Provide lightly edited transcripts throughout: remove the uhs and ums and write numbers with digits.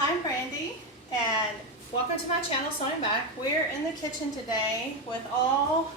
Hi, I'm Brandy, and welcome to my channel, Sewing Back. We're in the kitchen today with all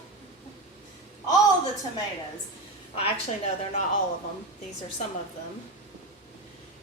the tomatoes. Well, actually, no, they're not all of them. These are some of them.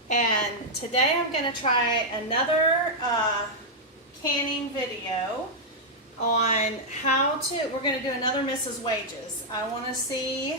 And today I'm going to try another canning video on we're going to do another Mrs. Wages. I want to see,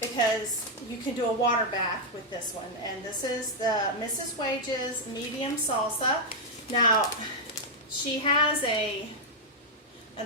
because you can do a water bath with this one. And this is the Mrs. Wages medium salsa. Now, she has an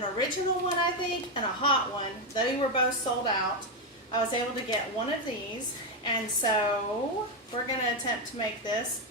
original one, I think, and a hot one. They were both sold out. I was able to get one of these, and so we're going to attempt to make this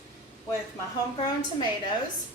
with my homegrown tomatoes.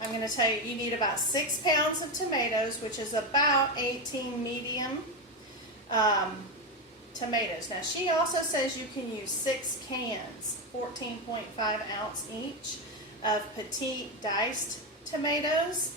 I'm going to tell you, you need about 6 pounds of tomatoes, which is about 18 medium tomatoes. Now, she also says you can use 6 cans, 14.5 ounce each, of petite diced tomatoes,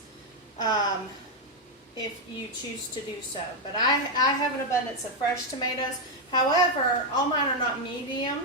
if you choose to do so. But I have an abundance of fresh tomatoes. However, all mine are not medium.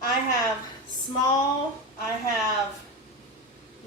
I have small, I have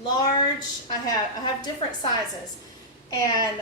large, I have different sizes. And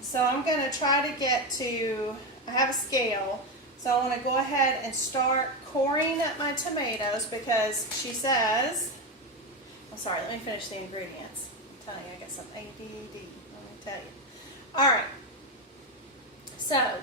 so I'm going to try to get to, I have a scale, so I want to go ahead and start coring up my tomatoes because she says, I'm sorry, let me finish the ingredients. I'm telling you, I got some ADD, let me tell you. Alright, so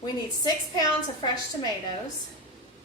we need 6 pounds of fresh tomatoes.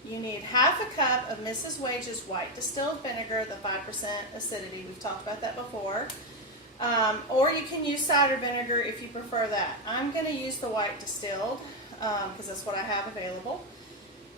You need half a cup of Mrs. Wages white distilled vinegar, the 5% acidity. We've talked about that before. Or you can use cider vinegar if you prefer that. I'm going to use the white distilled because that's what I have available.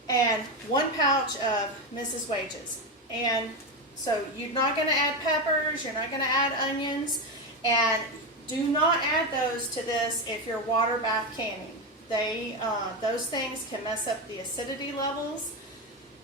And 1 pouch of Mrs. Wages. And so you're not going to add peppers, you're not going to add onions, and do not add those to this if you're water bath canning. Those things can mess up the acidity levels,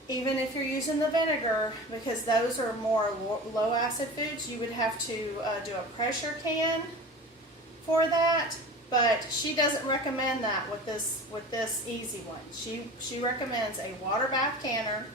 even if you're using the vinegar, because those are more low acid foods. You would have to do a pressure can for that, but she doesn't recommend that with this easy one. She recommends a water bath canner,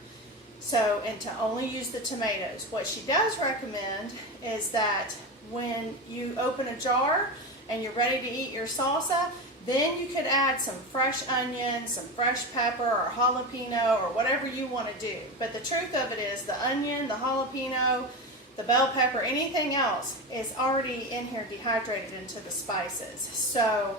and to only use the tomatoes. What she does recommend is that when you open a jar and you're ready to eat your salsa, then you could add some fresh onions, some fresh pepper, or jalapeno, or whatever you want to do. But the truth of it is the onion, the jalapeno, the bell pepper, anything else is already in here dehydrated into the spices. So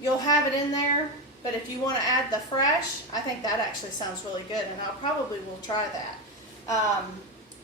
you'll have it in there, but if you want to add the fresh, I think that actually sounds really good, and I probably will try that.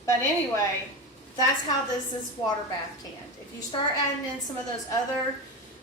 But anyway, that's how this is water bath canned. If you start adding in some of those other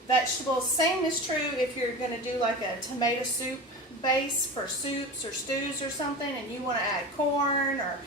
vegetables, same is true if you're going to do like a tomato soup base for soups or stews or something, and you want to add corn or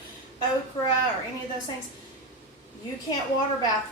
okra or any of those things, you can't water bath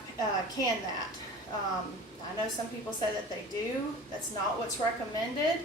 can that. I know some people say that they do. That's not what's recommended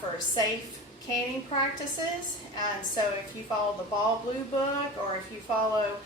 for safe canning practices. And so if you follow the Ball Blue Book, or if you follow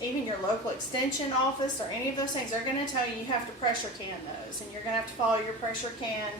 even your local extension office or any of those things, they're going to tell you you have to pressure can those, and you're going to have to follow your pressure can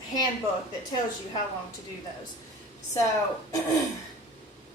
handbook that tells you how long to do those. So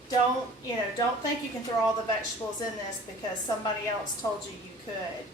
don't think you can throw all the vegetables in this because somebody else told you you could.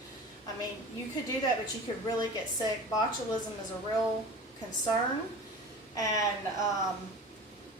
I mean, you could do that, but you could really get sick. Botulism is a real concern, and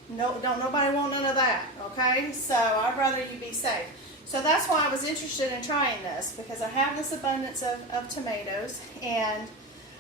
nobody want none of that, okay? So I'd rather you be safe. So that's why I was interested in trying this, because I have this abundance of tomatoes, and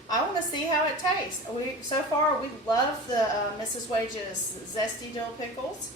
I want to see how it tastes. So far, we love the Mrs. Wages zesty dill pickles,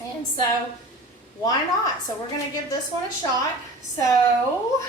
and so why not? So we're going to give this one a shot. So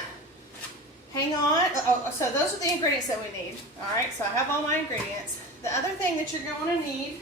hang on. So those are the ingredients that we need. All right, so I have all my ingredients. The other thing that you're going to need,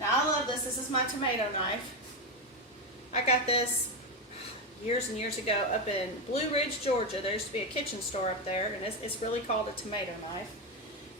now I love this. This is my tomato knife. I got this years and years ago up in Blue Ridge, Georgia. There used to be a kitchen store up there, and it's really called a tomato knife.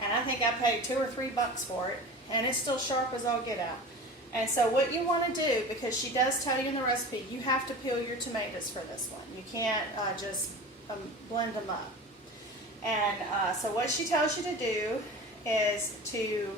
And I think I paid $2 or $3 for it, and it's still sharp as all get out. And so what you want to do, because she does tell you in the recipe, you have to peel your tomatoes for this one. You can't just blend them up. And so what she tells you to do is to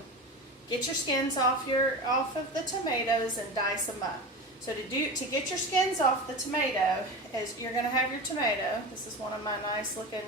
get your skins off of the tomatoes and dice them up. So to get your skins off the tomato, is you're going to have your tomato. This is one of my nice looking,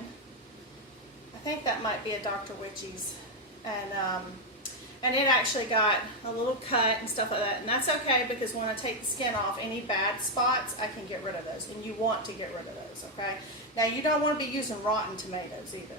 I think that might be a Dr. Witchy's, and it actually got a little cut and stuff like that, and that's okay, because when I take the skin off, any bad spots, I can get rid of those, and you want to get rid of those, okay? Now, you don't want to be using rotten tomatoes either.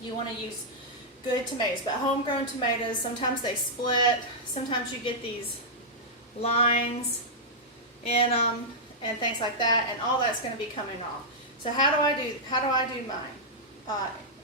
You want to use good tomatoes, but homegrown tomatoes, sometimes they split, sometimes you get these lines in them and things like that, and all that's going to be coming off. So how do I do mine?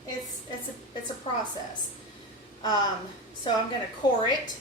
It's a process. So I'm going to core it,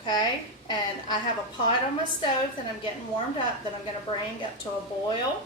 okay, and I have a pot on my stove that I'm getting warmed up that I'm going to bring up to a boil,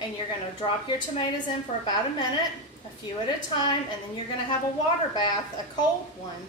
and you're going to drop your tomatoes in for about a minute, a few at a time, and then you're going to have a water bath, a cold one,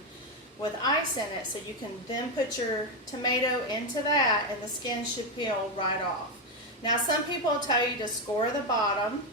with ice in it, so you can then put your tomato into that, and the skin should peel right off. Now, some people will tell you to score the bottom,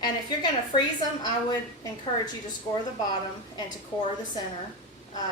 and if you're going to freeze them, I would encourage you to score the bottom and to core the center.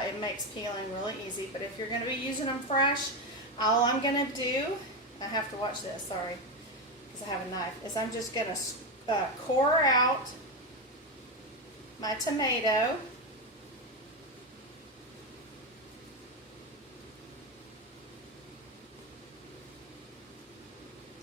It makes peeling really easy, but if you're going to be using them fresh, all I'm going to do, I have to watch this, sorry, because I have a knife, is I'm just going to core out my tomato.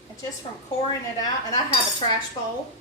And just from coring it out, and I have a trash bowl,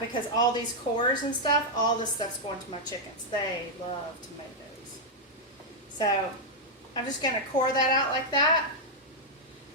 because all these cores and stuff, all this stuff's going to my chickens. They love tomatoes. So I'm just going to core that out like that,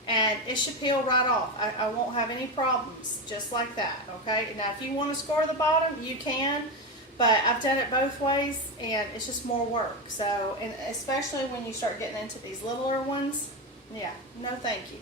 and it should peel right off. I won't have any problems, just like that, okay? Now, if you want to score the bottom, you can, but I've done it both ways, and it's just more work. So, and especially when you start getting into these littler ones, yeah, no thank you.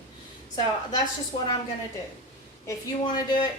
So that's just what I'm going to do. If you want to do it,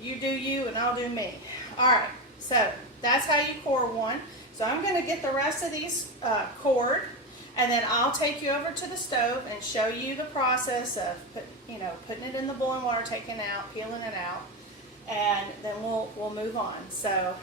you do you, and I'll do me. All right, so that's how you core one. So I'm going to get the rest of these cored, and then I'll take you over to the stove and show you the process of putting it in the boiling water, taking it out, peeling it out, and then we'll move on. So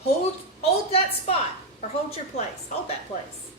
hold that spot, or hold your place. Hold that place.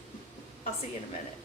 I'll see you in a minute.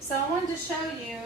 So I wanted to show you.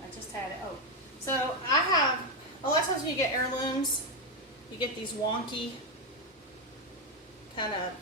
I just had it. Oh, so I have, a lot of times when you get heirlooms, you get these wonky kind of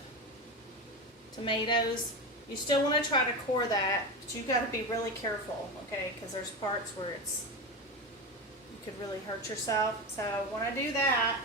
tomatoes. You still want to try to core that, but you've got to be really careful, okay? Because there's parts where you could really hurt yourself. So when I do that,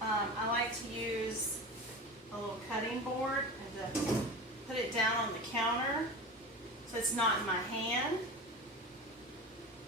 I like to use a little cutting board and to put it down on the counter so it's not in my hand.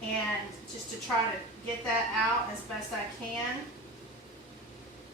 And just to try to get that out as best I can,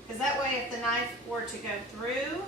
because that way if the knife were to go through,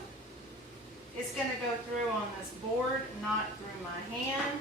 it's going to go through on this board, not through my hand.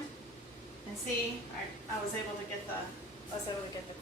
And see, I was able to get the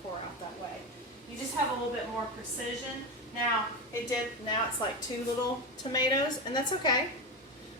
core out that way. You just have a little bit more precision. Now it's like 2 little tomatoes, and that's okay.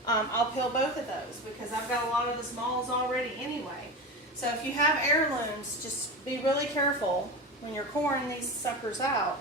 I'll peel both of those because I've got a lot of the smalls already anyway. So if you have heirlooms, just be really careful when you're coring these suckers out,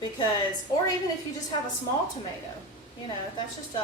because, or even if you just have a small tomato, if that's just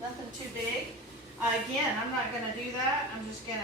nothing too big. Again, I'm not going to do that. I'm just going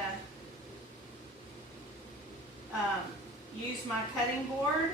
to use my cutting board,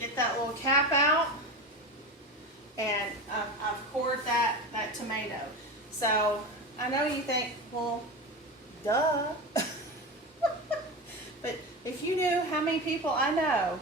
get that little cap out, and I've cored that tomato. So I know you think, well, duh. But if you knew how many people I know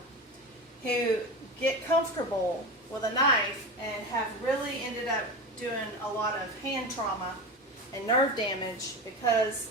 who get comfortable with a knife and have really ended up doing a lot of hand trauma and nerve damage, because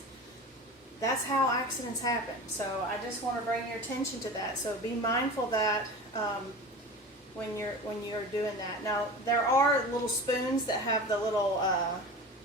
that's how accidents happen. So I just want to bring your attention to that. So be mindful that when you're doing that. Now there are little spoons that have the little.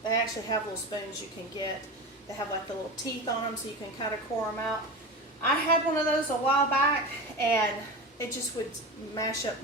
They actually have little spoons you can get. They have like the little teeth on them, so you can kind of core them out. I had one of those a while back, and it just would mash up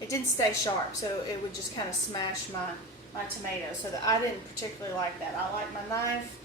it didn't stay sharp, so it would just kind of smash my tomato, so that I didn't particularly like that. I like my knife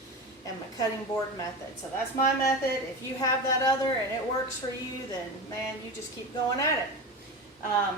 and my cutting board method. So that's my method. If you have that other and it works for you, then man, you just keep going at it,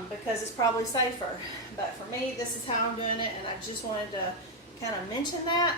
because it's probably safer. But for me, this is how I'm doing it, and I just wanted to kind of mention that.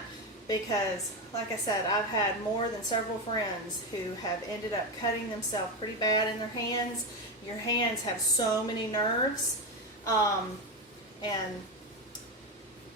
because, like I said, I've had more than several friends who have ended up cutting themselves pretty bad in their hands. Your hands have so many nerves, and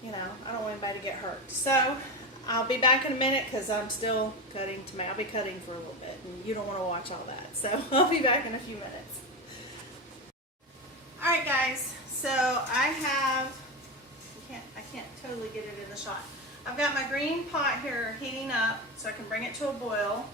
you know, I don't want anybody to get hurt. So I'll be back in a minute because I'm still cutting tomato. I'll be cutting for a little bit, and you don't want to watch all that. So I'll be back in a few minutes. All right, guys. So I can't totally get it in the shot. I've got my green pot here heating up so I can bring it to a boil.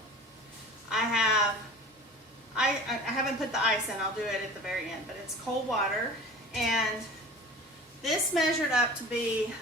I haven't put the ice in. I'll do it at the very end, but it's cold water, and this measured up to be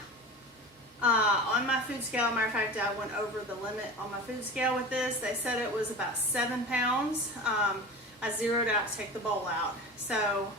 on my food scale. Matter of fact, I went over the limit on my food scale with this. They said it was about 7 pounds. I zeroed out to take the bowl out. So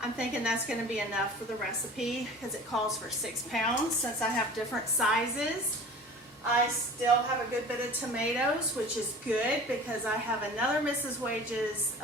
I'm thinking that's going to be enough for the recipe because it calls for 6 pounds since I have different sizes. I still have a good bit of tomatoes, which is good because I have another Mrs. Wages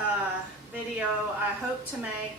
video I hope to make.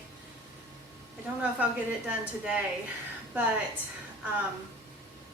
I don't know if I'll get it done today, but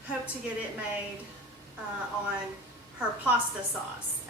hope to get it made on her pasta sauce.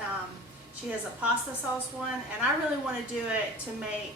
She has a pasta sauce one, and I really want to do it to make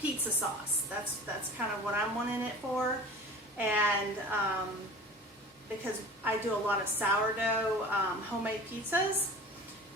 pizza sauce. That's kind of what I'm wanting it for, and because I do a lot of sourdough homemade pizzas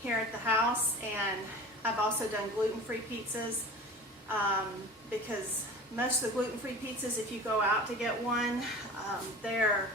here at the house, and I've also done gluten-free pizzas because most of the gluten-free pizzas, if you go out to get one, they're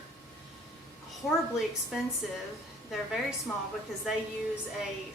horribly expensive. They're very small because they use a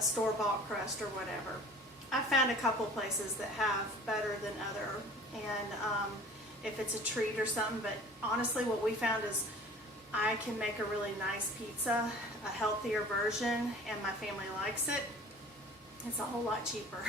store-bought crust or whatever. I found a couple places that have better than other, and if it's a treat or something, but honestly what we found is I can make a really nice pizza, a healthier version, and my family likes it. It's a whole lot cheaper.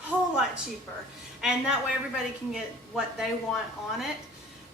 Whole lot cheaper, and that way everybody can get what they want on it.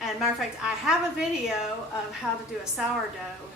And matter of fact, I have a video of how to do a sourdough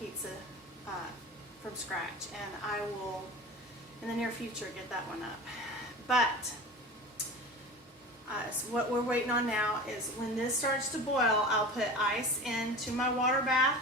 pizza from scratch, and I will in the near future get that one up. But so what we're waiting on now is when this starts to boil, I'll put ice into my water bath,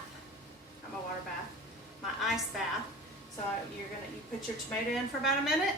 not my water bath, my ice bath. So you put your tomato in for about a minute,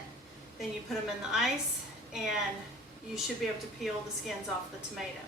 then you put them in the ice, and you should be able to peel the skins off the tomato.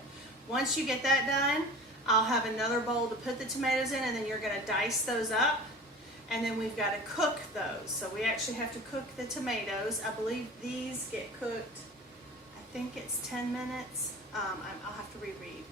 Once you get that done, I'll have another bowl to put the tomatoes in, and then you're going to dice those up, and then we've got to cook those. So we actually have to cook the tomatoes. I believe these get cooked, I think it's 10 minutes. I'll have to reread.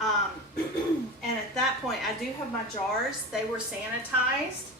And at that point, I do have my jars. They were sanitized,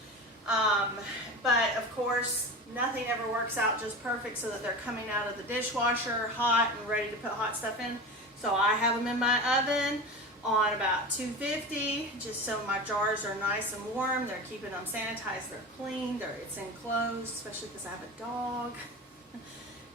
but of course, nothing ever works out just perfect so that they're coming out of the dishwasher hot and ready to put hot stuff in. So I have them in my oven on about 250, just so my jars are nice and warm. They're keeping them sanitized, they're clean, it's enclosed, especially because I have a dog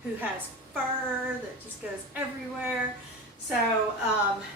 who has fur that just goes everywhere. So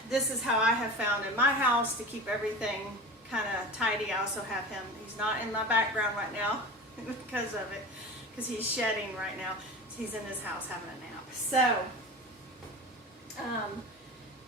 this is how I have found in my house to keep everything kind of tidy. I also have him, he's not in my background right now because of it, because he's shedding right now. He's in his house having a nap. So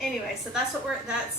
anyway, so that's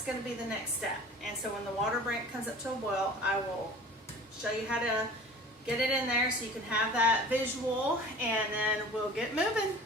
going to be the next step. And so when the water comes up to a boil, I will show you how to get it in there so you can have that visual, and then we'll get moving.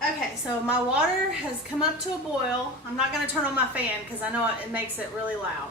Okay, so my water has come up to a boil. I'm not going to turn on my fan because I know it makes it really loud.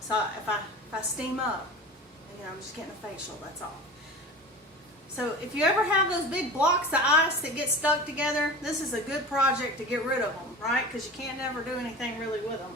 So if I steam up, I'm just getting a facial, that's all. So if you ever have those big blocks of ice that get stuck together, this is a good project to get rid of them, right? Because you can't never do anything really with them.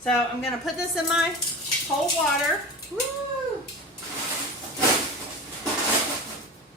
So I'm going to put this in my cold water. Woo!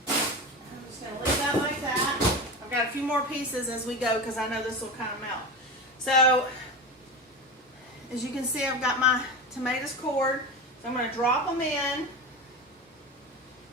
I'm just going to leave that like that. I've got a few more pieces as we go because I know this will kind of melt. So as you can see, I've got my tomatoes cored. So I'm going to drop them in,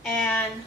and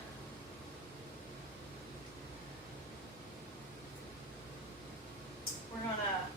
we're going to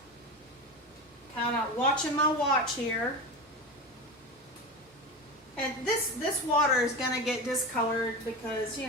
kind of watching my watch here. And this water is going to get discolored because,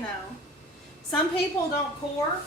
some people don't core.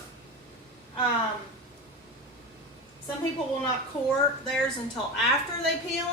So Some people will not core theirs until after they peel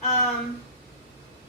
them.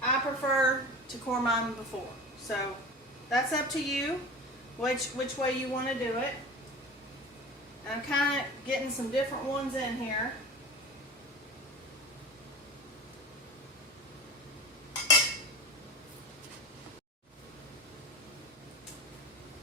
I prefer to core mine before. So that's up to you, which way you want to do it. And I'm kind of getting some different ones in here.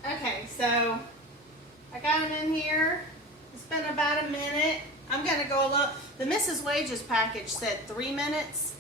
Okay, so I got them in here. It's been about a minute. I'm going to go look. The Mrs. Wages package said 3 minutes.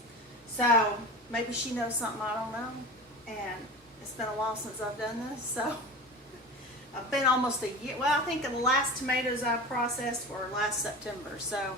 So maybe she knows something I don't know. And it's been a while since I've done this. So I've been almost a year. Well, I think the last tomatoes I processed were last September. So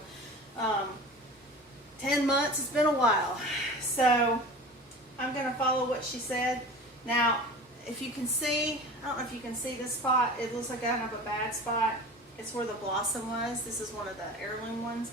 10 months, it's been a while. So I'm going to follow what she said. Now, if you can see, I don't know if you can see this spot. It looks like I have a bad spot. It's where the blossom was. This is one of the heirloom ones.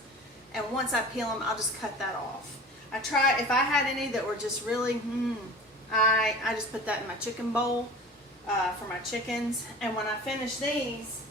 And once I peel them, I'll just cut that off. I try, if I had any that were just really, I just put that in my chicken bowl for my chickens. And when I finish these,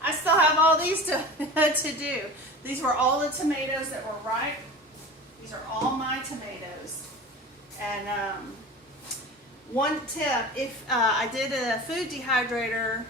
I still have all these to do. These were all the tomatoes that were ripe. These are all my tomatoes. And one tip, if I did a food dehydrator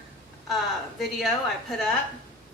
video I put up,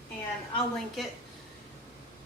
and I'll link it,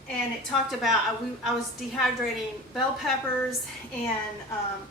and it talked about I was dehydrating bell peppers and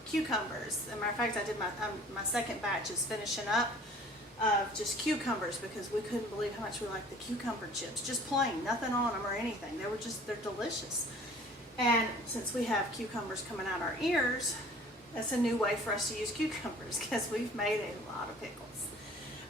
cucumbers. As a matter of fact, I did my second batch is finishing up of just cucumbers because we couldn't believe how much we liked the cucumber chips, just plain, nothing on them or anything. They're delicious. And since we have cucumbers coming out our ears, that's a new way for us to use cucumbers because we've made a lot of pickles.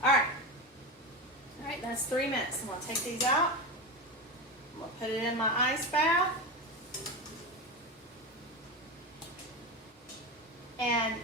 All right, that's 3 minutes. I'm going to take these out. I'm going to put it in my ice bath. And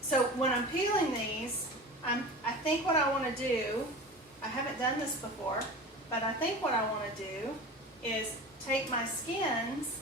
so when I'm peeling these, I think what I want to do, I haven't done this before, but I think what I want to do is take my skins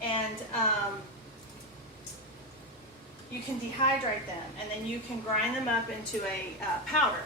and you can dehydrate them, and then you can grind them up into a powder.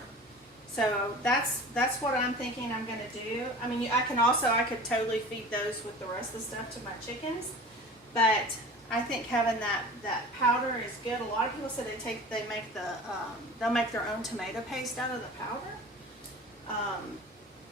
So that's what I'm thinking I'm going to do. I mean, I could totally feed those with the rest of the stuff to my chickens, but I think having that powder is good. A lot of people say they'll make their own tomato paste out of the powder.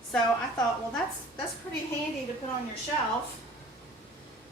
So I thought, well, that's pretty handy to put on your shelf,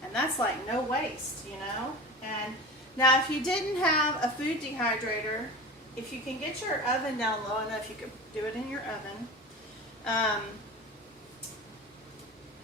and that's like no waste, you know. And now, if you didn't have a food dehydrator, if you can get your oven down low enough, you could do it in your oven.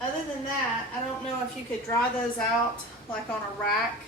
Other than that, I don't know if you could dry those out like on a rack,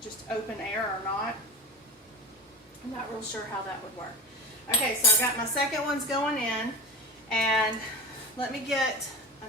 just open air or not. I'm not real sure how that would work. Okay, so I got my second ones going in, and let me get a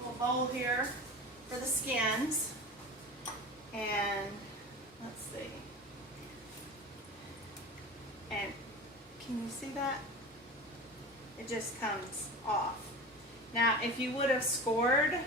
little bowl here for the skins, and let's see, and can you see that? It just comes off. Now, if you would have scored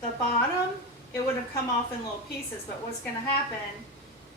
the bottom, it would have come off in little pieces, but what's going to happen,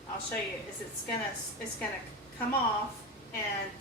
I'll show you, is it's going to come off, and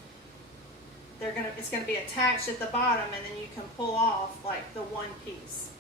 it's going to be attached at the bottom, and then you can pull off like the one piece,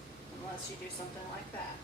unless you do something like that.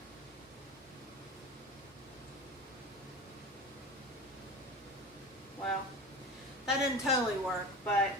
Well, that didn't totally work, but,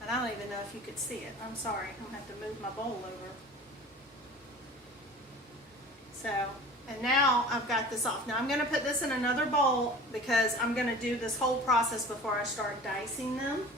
and I don't even know if you could see it. I'm sorry, I'm going to have to move my bowl over. So, and now I've got this off. Now I'm going to put this in another bowl because I'm going to do this whole process before I start dicing them.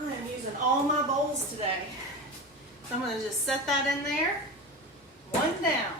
I am using all my bowls today. So I'm going to just set that in there, one down.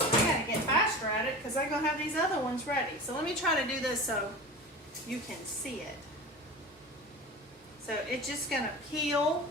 I gotta get faster at it because I'm going to have these other ones ready. So let me try to do this so you can see it. So it's just going to peel.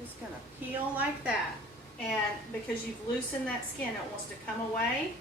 Just going to peel like that. And because you've loosened that skin, it wants to come away.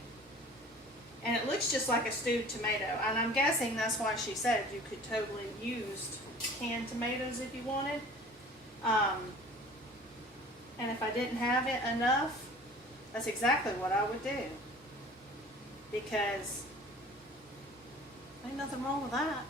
And it looks just like a stewed tomato. And I'm guessing that's why she said you could totally use canned tomatoes if you wanted. And if I didn't have it enough, that's exactly what I would do. because ain't nothing wrong with that.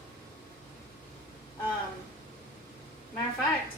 Matter of fact,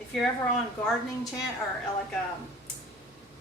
if you're ever on gardening or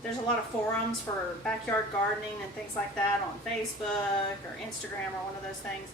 there's a lot of forums for backyard gardening and things like that on Facebook or Instagram or one of those things,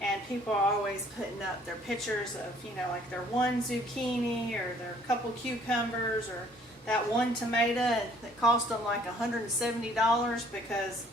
and people are always putting up their pictures of, like their one zucchini or their couple cucumbers or that one tomato that cost them like $170 because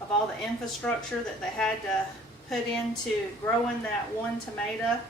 of all the infrastructure that they had to put into growing that one tomato.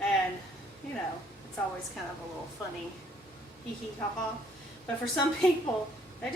And, it's always kind of a little funny, hee hee ha ha. But for some people, they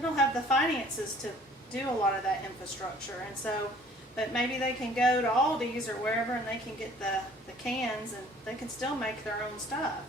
don't have the finances to do a lot of that infrastructure. And so, but maybe they can go to Aldi's or wherever and they can get the cans and they can still make their own stuff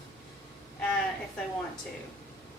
if they want to.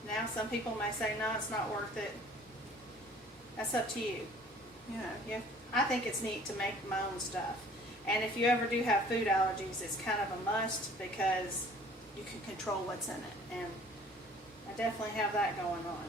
Now, some people may say, no, it's not worth it. That's up to you. I think it's neat to make my own stuff. And if you ever do have food allergies, it's kind of a must because you can control what's in it. And I definitely have that going on.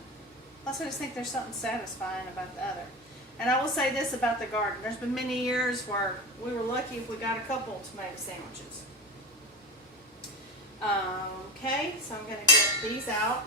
Plus, I just think there's something satisfying about the other. And I will say this about the garden. There's been many years where we were lucky if we got a couple tomato sandwiches. Okay, so I'm going to get these out.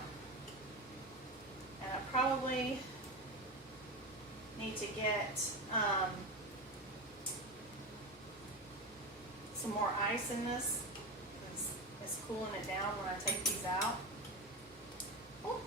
And I probably need to get some more ice in this because it's cooling it down when I take these out. Oh,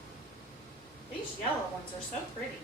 these yellow ones are so pretty.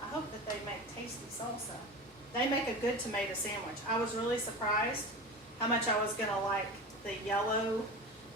I hope that they make tasty salsa. They make a good tomato sandwich. I was really surprised how much I was going to like the yellow.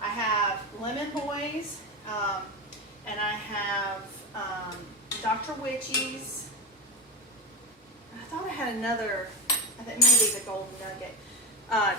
I have lemon boys, and I have Dr. Witchy's. I thought I had another, I think maybe the Golden Nugget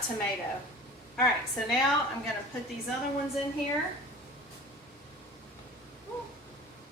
tomato. All right, so now I'm going to put these other ones in here. Ooh.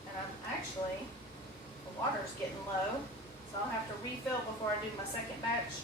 And I'm actually, the water's getting low, so I'll have to refill before I do my second batch,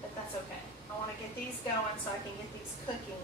but that's okay. I want to get these going so I can get these cooking.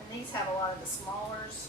And these have a lot of the smallers.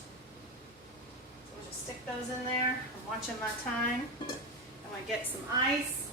So we'll just stick those in there. I'm watching my time. I'm going to get some ice.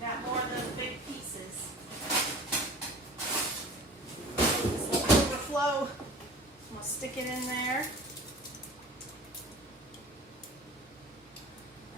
Got more of those big pieces. This will overflow. I'm going to stick it in there.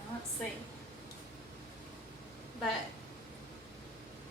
Now let's see. But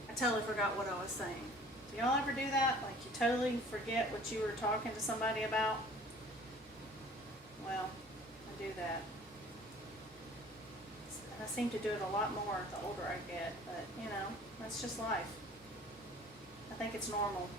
I totally forgot what I was saying. Do y'all ever do that? Like you totally forget what you were talking to somebody about? Well, I do that. I seem to do it a lot more the older I get, but that's just life. I think it's normal.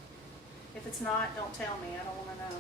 If it's not, don't tell me. I don't want to know.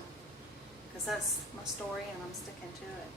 Because that's my story and I'm sticking to it.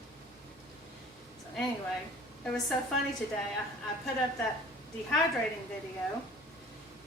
So anyway, it was so funny today. I put up that dehydrating video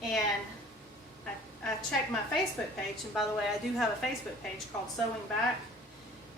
and I checked my Facebook page. And by the way, I do have a Facebook page called Sewing Back.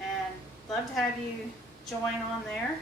And love to have you join on there.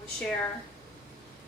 We share,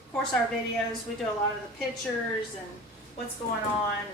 of course, our videos. We do a lot of the pictures and what's going on,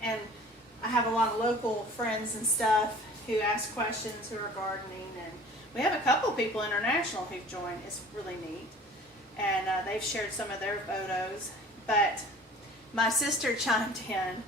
and I have a lot of local friends and stuff who ask questions, who are gardening, and we have a couple people international who've joined. It's really neat, and they've shared some of their photos. But my sister chimed in,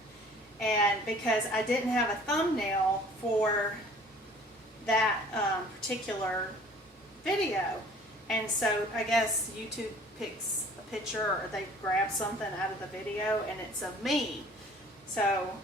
and because I didn't have a thumbnail for that particular video. And so I guess YouTube picks a picture or they grab something out of the video and it's of me. So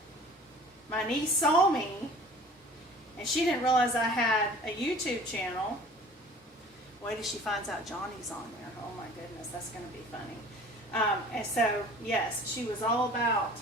my niece saw me and she didn't realize I had a YouTube channel. Wait till she finds out Johnny's on there. Oh my goodness, that's going to be funny. And so, yes, she was all about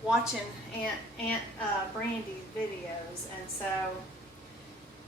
watching Aunt Brandy's videos. And so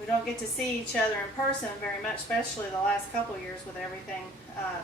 we don't get to see each other in person very much, especially the last couple of years with everything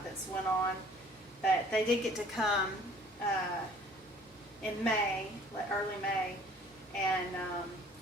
that's went on. But they did get to come in May, early May, and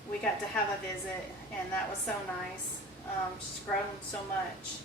we got to have a visit, and that was so nice. She's grown so much.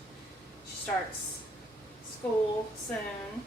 She starts school soon,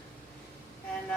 and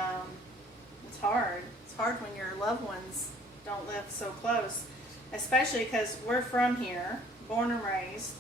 it's hard. It's hard when your loved ones don't live so close. especially because we're from here, born and raised,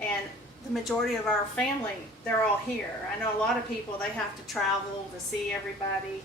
and the majority of our family, they're all here. I know a lot of people, they have to travel to see everybody,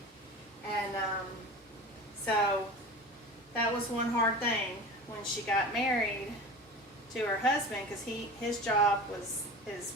and so that was one hard thing when she got married to her husband, because his job is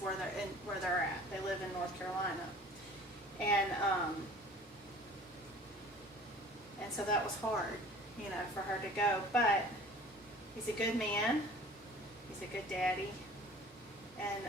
where they're at. They live in North Carolina, and so that was hard, you know, for her to go. But he's a good man. He's a good daddy, and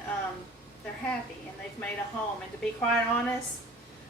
they're happy, and they've made a home. And to be quite honest,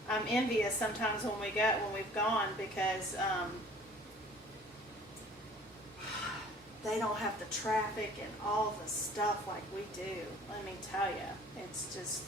I'm envious sometimes when we've gone, because they don't have the traffic and all the stuff like we do. Let me tell you, it's just,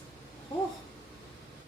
whew,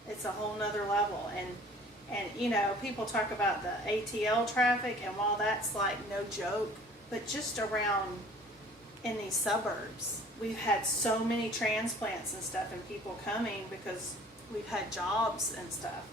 it's a whole nother level. And you know, people talk about the ATL traffic, and while that's like no joke, but just around in these suburbs, we've had so many transplants and stuff, and people coming because we've had jobs and stuff.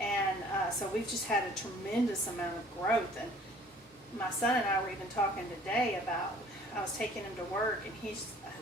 And so we've just had a tremendous amount of growth. And my son and I were even talking today about, I was taking him to work, and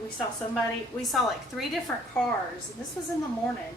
we saw like 3 different cars, and this was in the morning,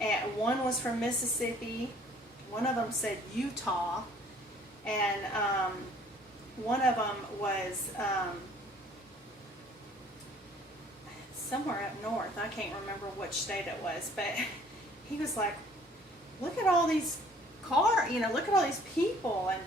and one was from Mississippi, one of them said Utah, and one of them was somewhere up north. I can't remember which state it was, but he was like, look at all these cars, you know, look at all these people, and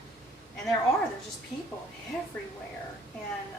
there's just people everywhere. And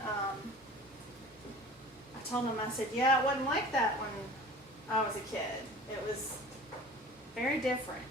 I told him, I said, yeah, it wasn't like that when I was a kid. It was very different.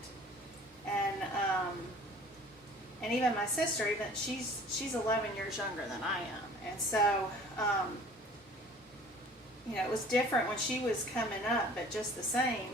And even my sister, even she's 11 years younger than I am, and so you know, it was different when she was coming up, but just the same,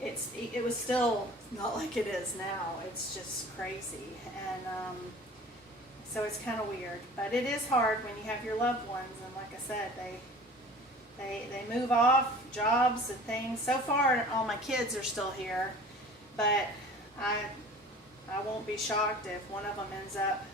it was still not like it is now. It's just crazy. And so it's kind of weird, but it is hard when you have your loved ones, and like I said, they move off, jobs and things. So far all my kids are still here, but I won't be shocked if one of them ends up,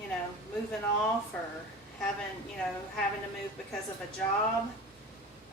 you know, moving off, or having to move because of a job.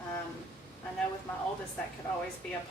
I know with my oldest that could always be a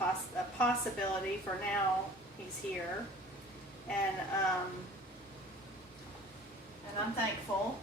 possibility. For now, he's here, and I'm thankful,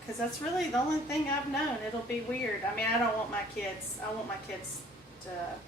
because that's really the only thing I've known. It'll be weird. I mean, I want my kids to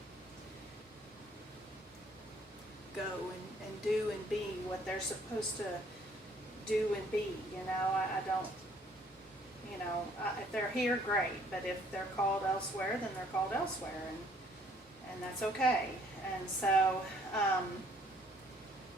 go and do and be what they're supposed to do and be. You know, I don't. You know, if they're here, great. But if they're called elsewhere, then they're called elsewhere, and that's okay. And so, I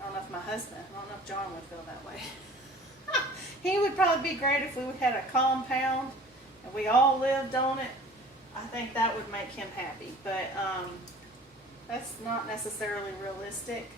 don't know if I don't know if John would feel that way. He would probably be great if we had a compound and we all lived on it. I think that would make him happy. But that's not necessarily realistic.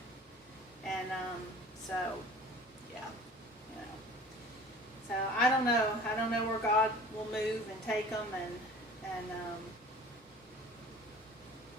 And so, yeah. So I don't know. I don't know where God will move and take them,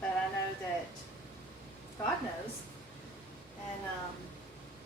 but I know that God knows, and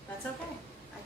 that's okay. I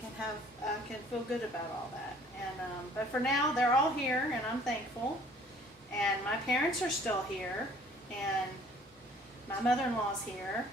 can feel good about all that. And but for now, they're all here, and I'm thankful. And my parents are still here, and my mother-in-law's here,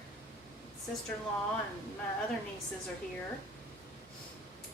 sister-in-law, and my other nieces are here,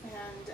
and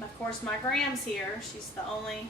of course, my Gram's here. She's the only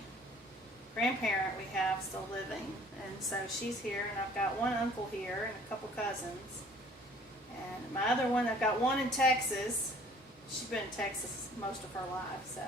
grandparent we have still living. And so she's here, and I've got one uncle here and a couple cousins. And my other one, I've got one in Texas. She's been in Texas most of her life, so.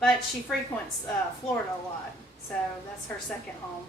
But she frequents Florida a lot, so that's her second home.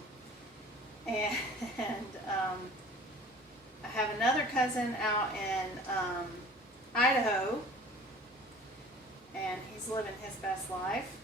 And I have another cousin out in Idaho, and he's living his best life.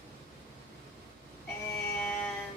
And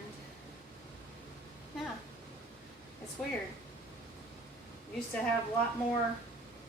yeah, it's weird. Used to have a lot more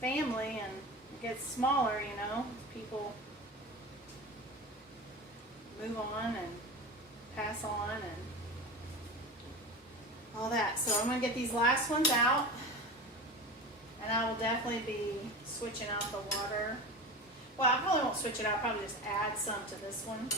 family, and it gets smaller, you know. People move on and pass on and all that. So I'm going to get these last ones out, and I will definitely be switching out the water. well, I probably won't switch it out. I'll probably just add some to this one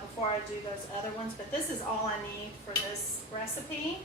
before I do those other ones. But this is all I need for this recipe.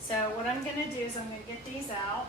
So what I'm going to do is I'm going to get these out,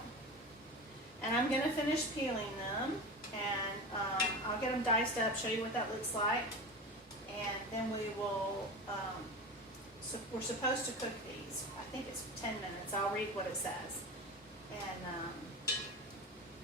and I'm going to finish peeling them, and I'll get them diced up, show you what that looks like, and then we will, so we're supposed to cook these. I think it's 10 minutes. I'll read what it says, and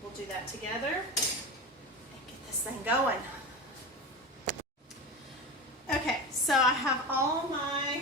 we'll do that together and get this thing going. Okay, so I have all my,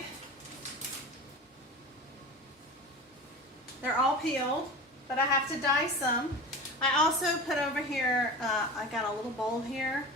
they're all peeled, but I have to dice them. I also put over here, I got a little bowl here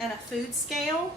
and a food scale,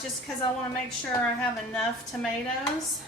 just because I want to make sure I have enough tomatoes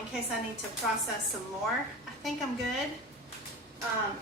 in case I need to process some more. I think I'm good.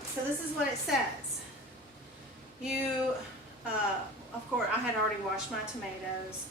So this is what it says. You, of course, I had already washed my tomatoes.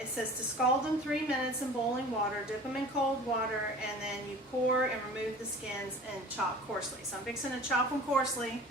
It says to scald them 3 minutes in boiling water, dip them in cold water, and then you core and remove the skins and chop coarsely. So I'm fixing to chop them coarsely.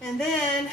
And then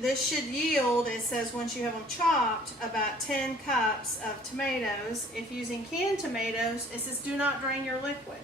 this should yield, it says once you have them chopped, about 10 cups of tomatoes. If using canned tomatoes, it says do not drain your liquid.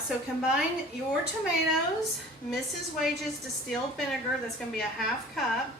So combine your tomatoes, Mrs. Wages distilled vinegar, that's going to be a ½ cup,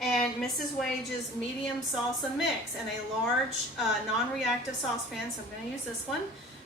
and Mrs. Wages medium salsa mix in a large non-reactive saucepan, so I'm going to use this one.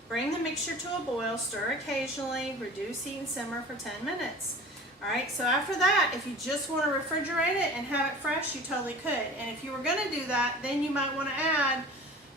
Bring the mixture to a boil, stir occasionally, reduce heat and simmer for 10 minutes. Alright, so after that, if you just want to refrigerate it and have it fresh, you totally could. And if you were going to do that, then you might want to add,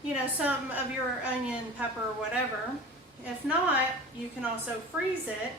you know, some of your onion, pepper, whatever. If not, you can also freeze it.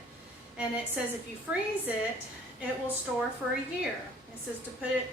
And it says if you freeze it, it will store for a year. It says to put it,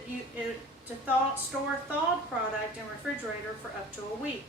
store thawed product in refrigerator for up to a week.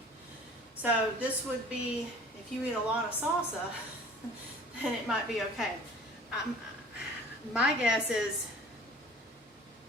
So this would be, if you eat a lot of salsa, then it might be okay. My guess is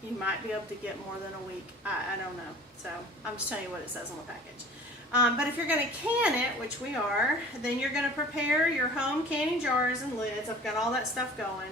you might be able to get more than a week. I don't know. So I'm just telling you what it says on the package. But if you're going to can it, which we are, then you're going to prepare your home canning jars and lids. I've got all that stuff going.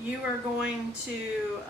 You are going to,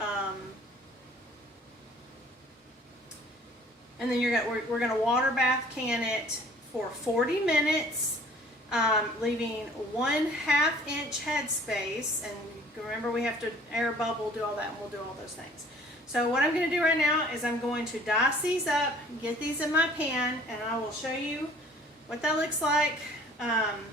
and then we're going to water bath can it for 40 minutes, leaving 1/2 inch headspace. And remember, we have to air bubble, do all that, and we'll do all those things. So what I'm going to do right now is I'm going to dice these up, get these in my pan, and I will show you what that looks like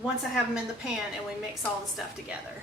once I have them in the pan and we mix all the stuff together.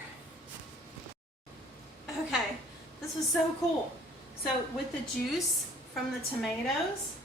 Okay, this was so cool. So with the juice from the tomatoes,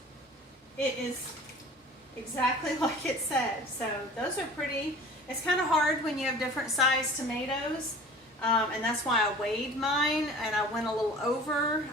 it is exactly like it said. So those are pretty, it's kind of hard when you have different size tomatoes, and that's why I weighed mine and I went a little over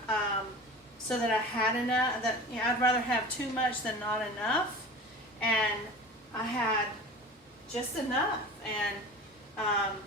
so that I had enough. That, you know, I'd rather have too much than not enough, and I had just enough. And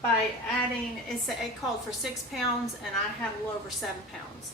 by adding, it called for 6 pounds, and I had a little over 7 pounds.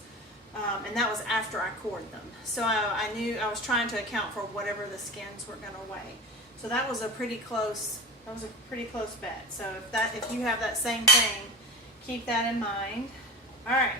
And that was after I cored them. So I knew I was trying to account for whatever the skins were going to weigh. So that was a pretty close bet. So if you have that same thing, keep that in mind. All right.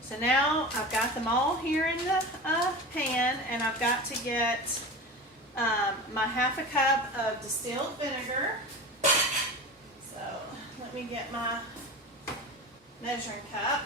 So now I've got them all here in the pan, and I've got to get my ½ cup of distilled vinegar. So let me get my measuring cup.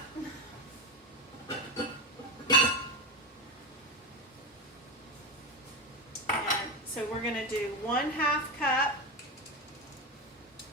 And so we're going to do 1/2 cup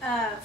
of,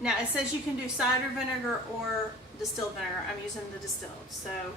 now it says you can do cider vinegar or distilled vinegar. I'm using the distilled. So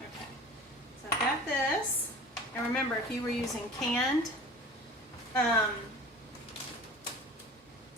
okay, so I've got this. And remember, if you were using canned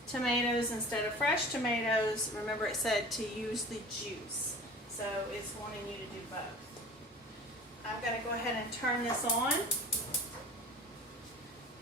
tomatoes instead of fresh tomatoes, remember it said to use the juice. So it's wanting you to do both. I've got to go ahead and turn this on.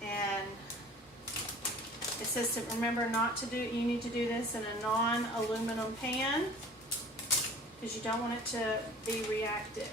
And it says to remember not to do, you need to do this in a non-aluminum pan, because you don't want it to be reactive.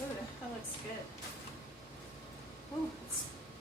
Ooh, that looks good. Ooh,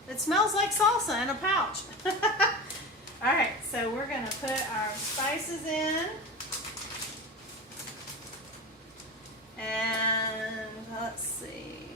it smells like salsa in a pouch. All right, so we're gonna put our spices in. And let's see.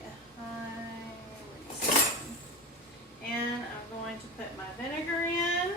And I'm going to put my vinegar in.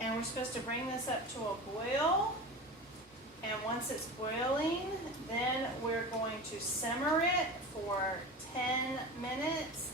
And we're supposed to bring this up to a boil. And once it's boiling, then we're going to simmer it for 10 minutes.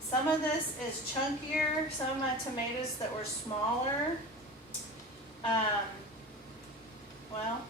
Some of this is chunkier. Some of my tomatoes that were smaller, well,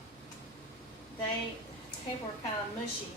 they were kind of mushy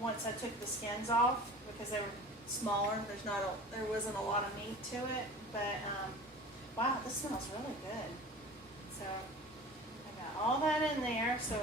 once I took the skins off because they were smaller. There wasn't a lot of meat to it, but wow, this smells really good. So I got all that in there. So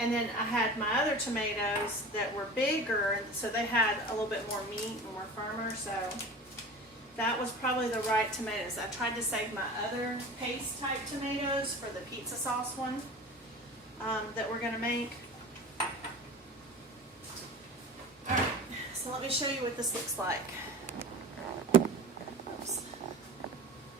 and then I had my other tomatoes that were bigger, so they had a little bit more meat and more firmer. So that was probably the right tomatoes. I tried to save my other paste type tomatoes for the pizza sauce one that we're gonna make. All right, so let me show you what this looks like. Oops.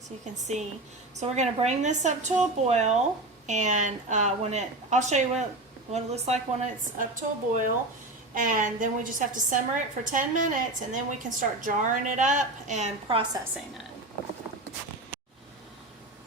So you can see. So we're gonna bring this up to a boil, and I'll show you what it looks like when it's up to a boil. And then we just have to simmer it for 10 minutes, and then we can start jarring it up and processing it.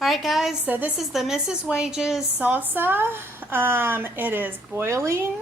All right, guys, so this is the Mrs. Wages salsa. It is boiling.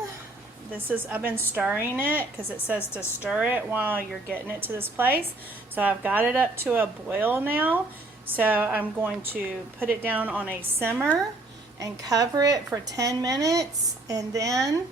I've been stirring it because it says to stir it while you're getting it to this place. So I've got it up to a boil now. So I'm going to put it down on a simmer and cover it for 10 minutes, and then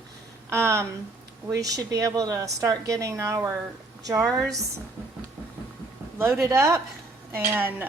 we should be able to start getting our jars loaded up, and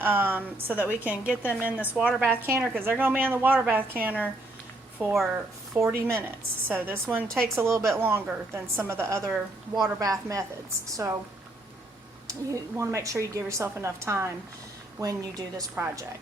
so that we can get them in this water bath canner, because they're going to be in the water bath canner for 40 minutes. So this one takes a little bit longer than some of the other water bath methods. So you want to make sure you give yourself enough time when you do this project.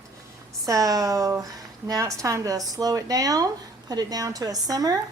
So now it's time to slow it down, put it down to a simmer.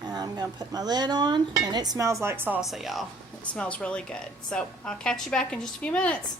And I'm going to put my lid on, and it smells like salsa, y'all. It smells really good. So I'll catch you back in just a few minutes.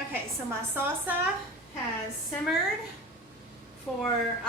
Okay, so my salsa has simmered for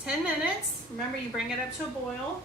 10 minutes. Remember, you bring it up to a boil.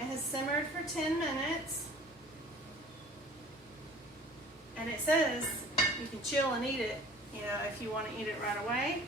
It has simmered for 10 minutes. And it says you can chill and eat it, if you want to eat it right away.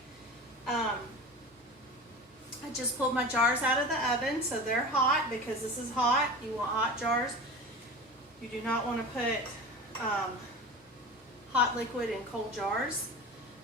I just pulled my jars out of the oven, so they're hot because this is hot. You want hot jars. You do not want to put hot liquid in cold jars,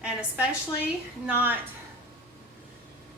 and especially not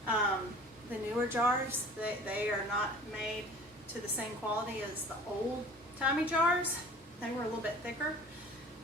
the newer jars. They are not made to the same quality as the old-timey jars. They were a little bit thicker,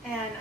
and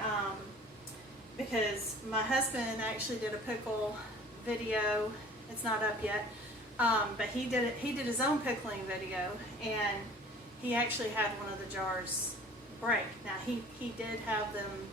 because my husband actually did a pickle video. It's not up yet, but he did his own pickling video, and he actually had one of the jars break. Now he did have them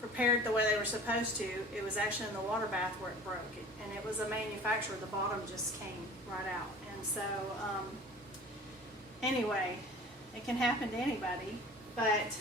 prepared the way they were supposed to. It was actually in the water bath where it broke, and it was a manufacturer. The bottom just came right out, and so anyway, it can happen to anybody, but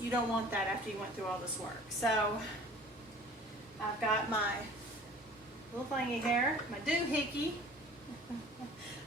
you don't want that after you went through all this work. So I've got my little thingy here, my doohickey.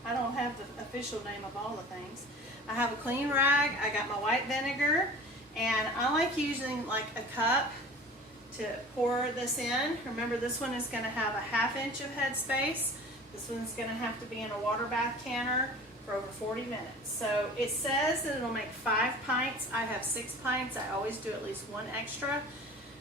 I don't have the official name of all the things. I have a clean rag. I got my white vinegar, and I like using like a cup to pour this in. Remember, this one is going to have a 1/2 inch of head space. This one's going to have to be in a water bath canner for over 40 minutes. So it says that it'll make 5 pints. I have 6 pints. I always do at least 1 extra,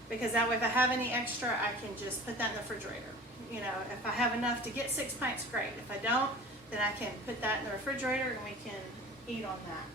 because that way if I have any extra, I can just put that in the refrigerator. If I have enough to get 6 pints, great. If I don't, then I can put that in the refrigerator and we can eat on that,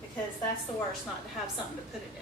because that's the worst, not to have something to put it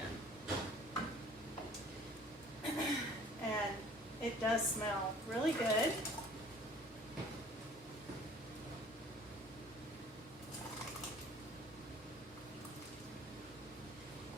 in. And it does smell really good.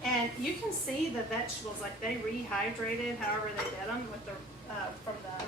And And you can see the vegetables, like they rehydrated however they did them with the from the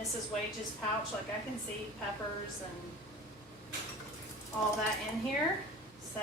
Mrs. Wages pouch. Like I can see peppers and all that in here. So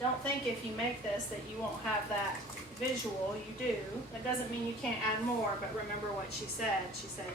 don't think if you make this that you won't have that visual. You do. That doesn't mean you can't add more, but remember what she said. She said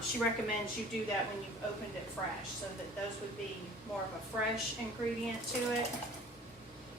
she recommends you do that when you've opened it fresh, so that those would be more of a fresh ingredient to it,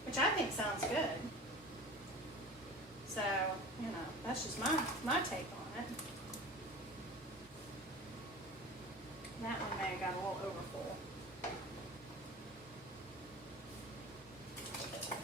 which I think sounds good. So, you know, that's just my take on it. That one may have got a little overfull.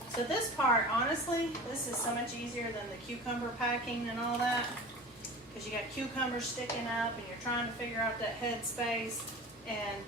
So this part, honestly, this is so much easier than the cucumber packing and all that, because you got cucumbers sticking up and you're trying to figure out that head space. And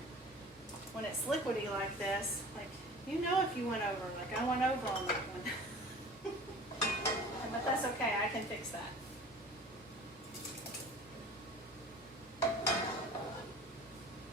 when it's liquidy like this, like, you know, if you went over, like I went over on that one. But that's okay, I can fix that.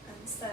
And so,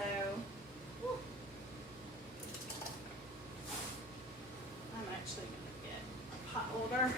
I'm actually going to get a pot holder.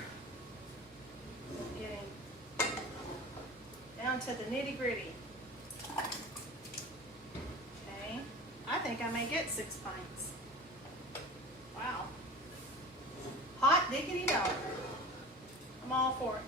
Getting down to the nitty gritty. Okay, I think I may get 6 pints. Wow. Hot diggity dog. I'm all for it.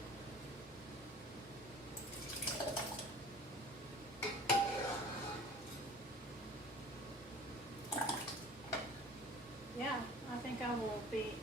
Yeah, I think I will be,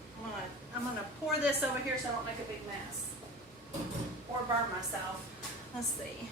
I'm gonna pour this over here so I don't make a big mess. Or burn myself. Let's see.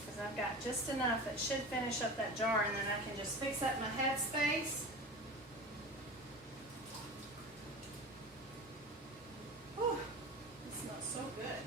Because I've got just enough that should finish up that jar, and then I can just fix up my head space. Whew, it smells so good.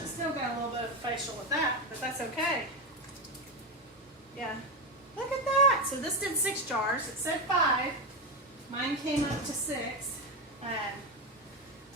I still got a little bit of facial with that, but that's okay. Yeah. Look at that. So this did 6 jars. It said 5. Mine came up to 6. And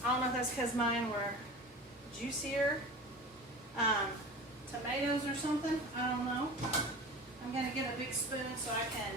I don't know if that's because mine were juicier tomatoes or something. I don't know. I'm going to get a big spoon so I can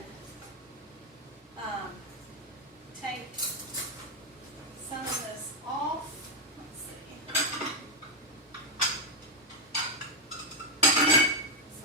take some of this off. Let's see.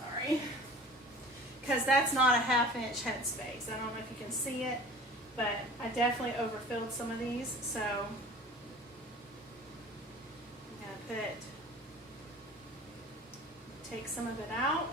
Sorry. Because that's not a 1/2 inch headspace. I don't know if you can see it, but I definitely overfilled some of these. So I'm going to take some of it out.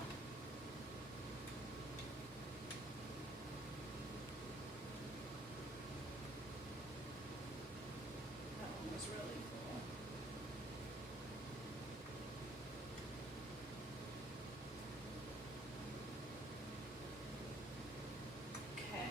That one was really full. Okay.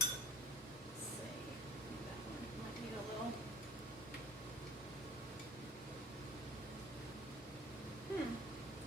Let's see. That one might need a little.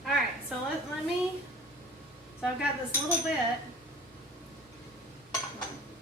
All right, so let me, so I've got this little bit.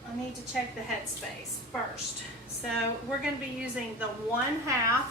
I need to check the headspace first. So we're going to be using the 1/2.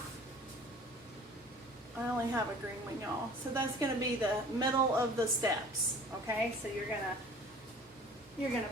I only have a green one, y'all. So that's going to be the middle of the steps. Okay, so you're gonna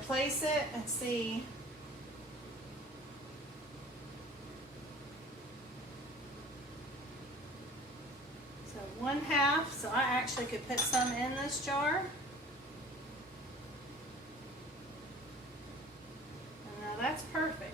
place it and see. So 1/2. So I actually could put some in this jar. And now that's perfect.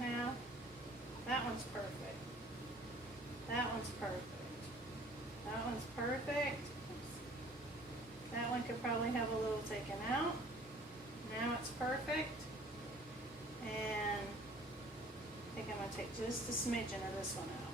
1/2. That one's perfect. That one's perfect. That one's perfect. That one could probably have a little taken out. Now it's perfect. And I think I'm going to take just a smidgen of this one out.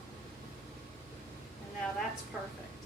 And now that's perfect.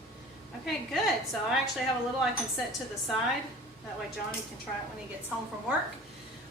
Okay, good. So I actually have a little I can set to the side. That way Johnny can try it when he gets home from work.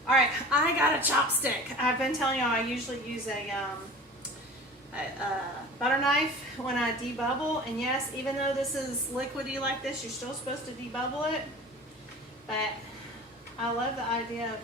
All right, I got a chopstick. I've been telling y'all I usually use a butter knife when I debubble. And yes, even though this is liquidy like this, you're still supposed to debubble it. But I love the idea of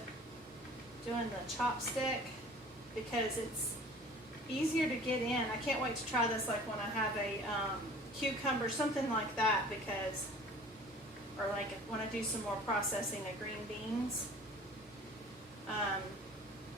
doing the chopstick because it's easier to get in. I can't wait to try this like when I have a cucumber, something like that, because, or like when I do some more processing of green beans.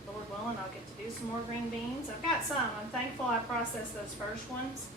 Lord willing, I'll get to do some more green beans. I've got some. I'm thankful I processed those first ones,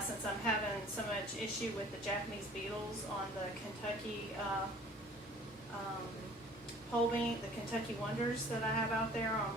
since I'm having so much issue with the Japanese beetles on the Kentucky pole bean, the Kentucky Wonders that I have out there on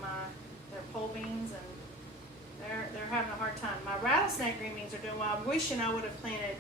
their pole beans, and they're having a hard time. My rattlesnake green beans are doing well. I'm wishing I would have planted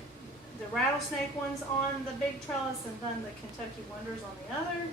the rattlesnake ones on the big trellis and done the Kentucky Wonders on the other.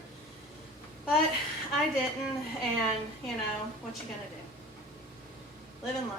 But I didn't, and you know, what you gonna do? Live and learn.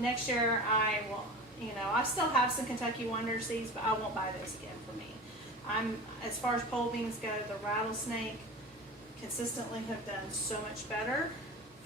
Next year I will, you know, I still have some Kentucky Wonder seeds, but I won't buy those again for me. As far as pole beans go, the rattlesnake consistently have done so much better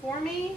for me.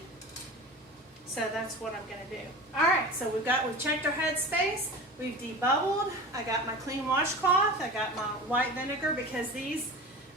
So that's what I'm gonna do. All right, so we've checked our headspace. We've debubbled. I got my clean washcloth. I got my white vinegar, because these,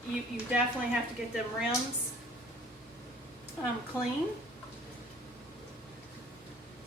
you definitely have to get them rims clean.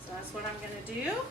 So that's what I'm gonna do.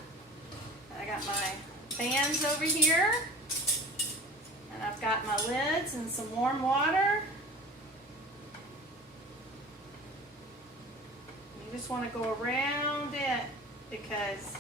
I got my bands over here, and I've got my lids and some warm water. You just want to go around it, because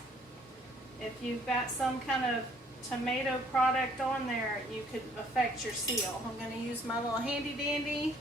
if you've got some kind of tomato product on there, you could affect your seal. I'm going to use my little handy dandy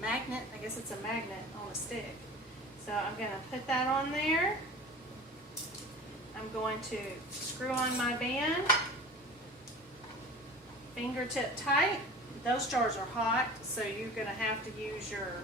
magnet. I guess it's a magnet on a stick. So I'm going to put that on there. I'm going to screw on my band, fingertip tight. Those jars are hot, so you're going to have to use your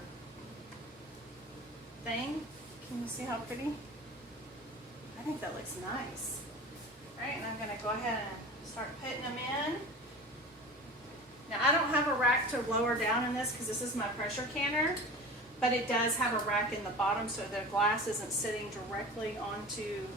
thing. Can you see how pretty? I think that looks nice. All right, and I'm going to go ahead and start putting them in. Now, I don't have a rack to lower down in this because this is my pressure canner, but it does have a rack in the bottom, so the glass isn't sitting directly onto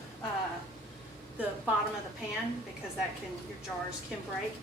the bottom of the pan, because your jars can break.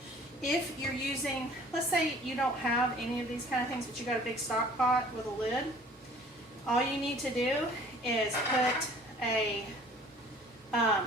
If you're using, let's say you don't have any of these kind of things, but you got a big stock pot with a lid, all you need to do is put a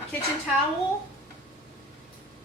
kitchen towel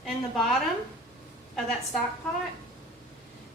in the bottom of that stock pot,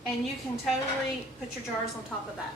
and you can totally put your jars on top of that.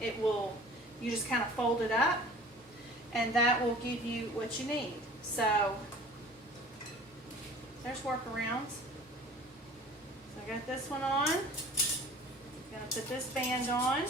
You just kind of fold it up, and that will give you what you need. So there's workarounds. So I got this one on. I'm gonna put this band on.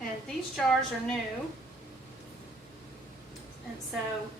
And these jars are new. And so,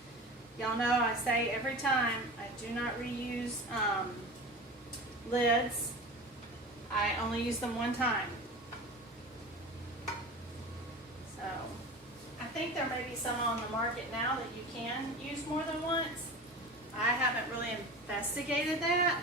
y'all know I say every time, I do not reuse lids. I only use them one time. So, I think there may be some on the market now that you can use more than once. I haven't really investigated that.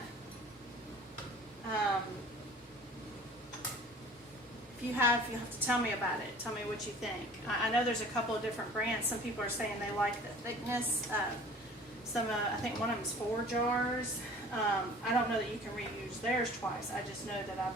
If you have to tell me about it. Tell me what you think. I know there's a couple of different brands. Some people are saying they like the thickness. I think one of them is 4 jars. I don't know that you can reuse theirs twice. I just know that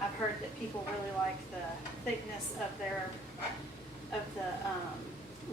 I've heard that people really like the thickness of the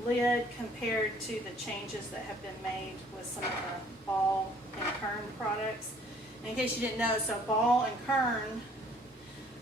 lid compared to the changes that have been made with some of the Ball and Kern products. And in case you didn't know, so Ball and Kern,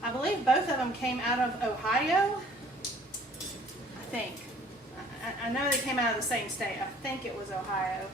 I believe both of them came out of Ohio. I think. I know they came out of the same state. I think it was Ohio.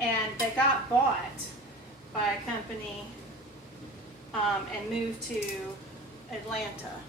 And they got bought by a company and moved to Atlanta.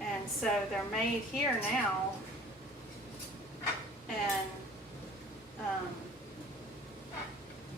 And so they're made here now. And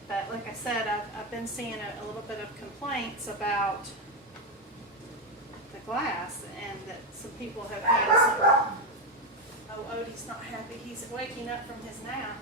but like I said, I've been seeing a little bit of complaints about the glass, and that some people have had some. Oh, Odie's not happy. He's waking up from his nap.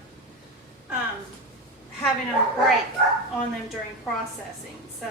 Having a break on them during processing. So,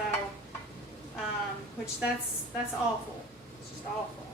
which that's awful. It's just awful.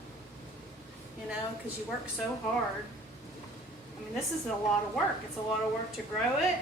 You know, because you work so hard. I mean, this is a lot of work. It's a lot of work to grow it.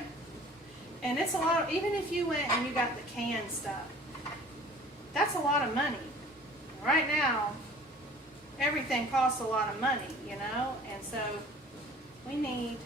And it's a lot of, even if you went and you got the canned stuff, that's a lot of money. Right now, everything costs a lot of money, you know, and so we need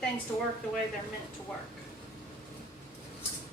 things to work the way they're meant to work.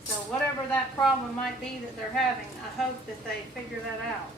So whatever that problem might be that they're having, I hope that they figure that out.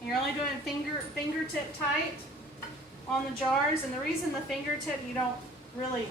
And you're only doing fingertip tight on the jars, and the reason the fingertip you don't really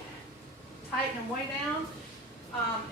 tighten them way down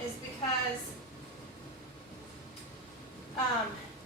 is because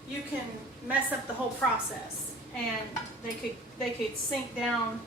you can mess up the whole process, and they could sink down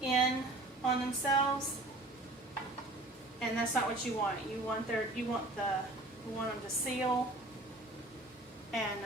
in on themselves, and that's not what you want. You want them to seal, and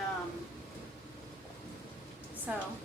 so it'll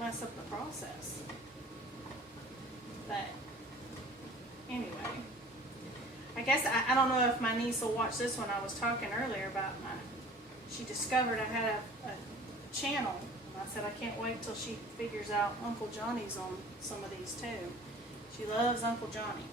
mess up the process. But anyway, I guess I don't know if my niece will watch this one. I was talking earlier about she discovered I had a channel, and I said I can't wait till she figures out Uncle Johnny's on some of these too. She loves Uncle Johnny,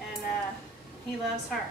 and he loves her.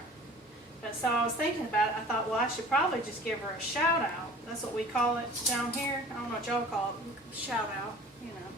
But so I was thinking about it. I thought, well, I should probably just give her a shout out. That's what we call it down here. I don't know what y'all call it. Shout out, you know.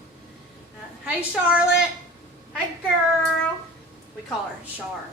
Hey, Charlotte. Hey, girl. We call her Char.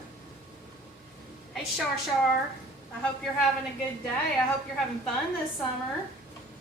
Hey, Char. I hope you're having a good day. I hope you're having fun this summer.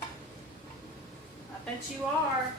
I bet you are.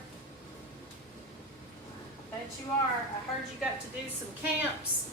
I bet you are. I heard you got to do some camps,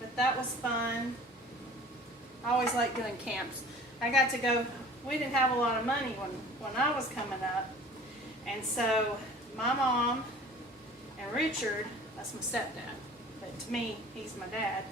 but that was fun. I always like doing camps. I got to go. We didn't have a lot of money when I was coming up, and so my mom and Richard, that's my stepdad, but to me, he's my dad,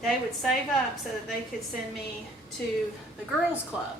they would save up so that they could send me to the girls club.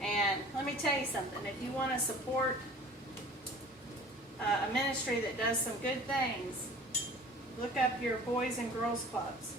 And let me tell you something, if you want to support a ministry that does some good things, look up your boys and girls clubs,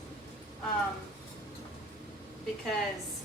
because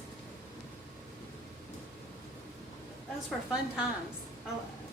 those were fun times.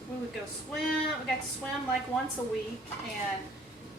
We would go swim. We got to swim like once a week, and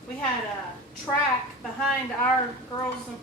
we had a track behind our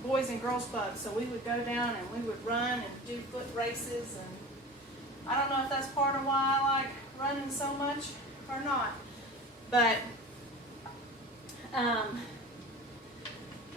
boys and girls club, so we would go down and we would run and do foot races. And I don't know if that's part of why I like running so much or not, but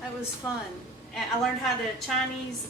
it was fun. And I learned how to Chinese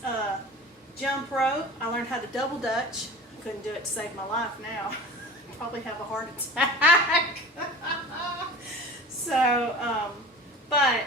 jump rope. I learned how to double dutch. I couldn't do it to save my life now. I'd probably have a heart attack. So, but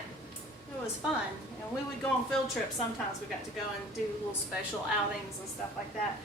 it was fun. And we would go on field trips sometimes. We got to go and do little special outings and stuff like that.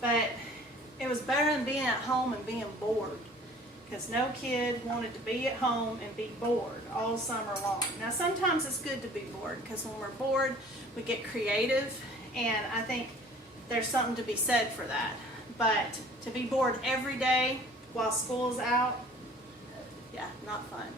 But it was better than being at home and being bored, because no kid wanted to be at home and be bored all summer long. Now, sometimes it's good to be bored, because when we're bored, we get creative, and I think there's something to be said for that. But to be bored every day while school's out, yeah, not fun.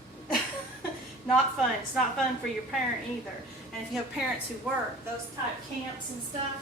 Not fun. It's not fun for your parent either. And if you have parents who work, those type camps and stuff,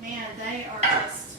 man, they are just,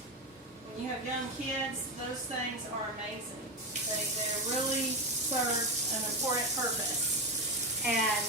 when you have young kids, those things are amazing. They really serve an important purpose. And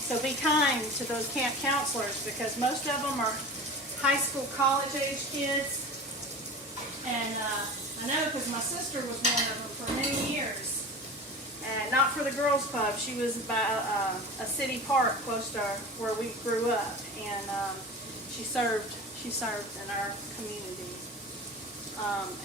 so be kind to those camp counselors, because most of them are high school, college age kids. And I know, because my sister was one of them for many years. And not for the girls club. She was by a city park close to where we grew up. And she served in our community.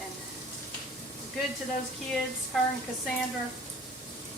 And good to those kids, her and Cassandra.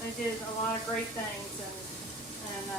They did a lot of great things, and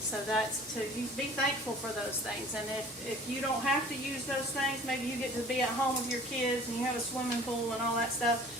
so that's to be thankful for those things. And if you don't have to use those things, maybe you get to be at home with your kids and you have a swimming pool and all that stuff,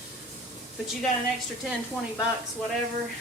but you got an extra $10, $20, whatever.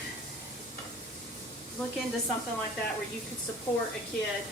Look into something like that where you could support a kid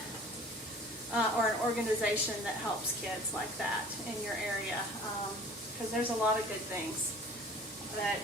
or an organization that helps kids like that in your area. Because there's a lot of good things that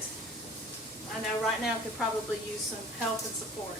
I know right now could probably use some help and support.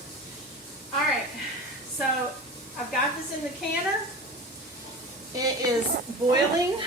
All right, so I've got this in the canner. It is boiling.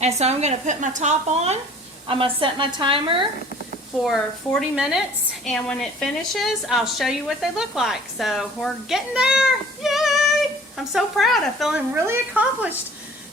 And so I'm going to put my top on. I'm going to set my timer for 40 minutes, and when it finishes, I'll show you what they look like. So we're getting there. Yay! I'm so proud. I'm feeling really accomplished.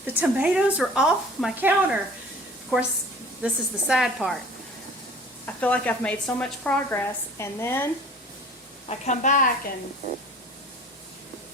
The tomatoes are off my counter. Of course, this is the sad part. I feel like I've made so much progress, and then I come back and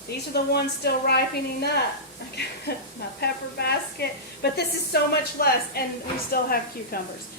these are the ones still ripening up. My pepper basket, but this is so much less, and we still have cucumbers,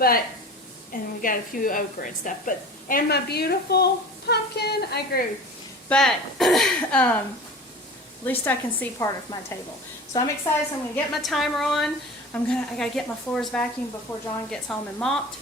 and we got a few okra and stuff, and my beautiful pumpkin I grew, but at least I can see part of my table. So I'm excited. So I'm gonna get my timer on. I gotta get my floors vacuumed before John gets home and mopped,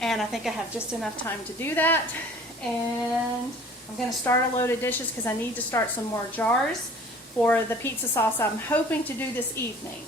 and I think I have just enough time to do that. And I'm going to start a load of dishes because I need to start some more jars for the pizza salsa I'm hoping to do this evening.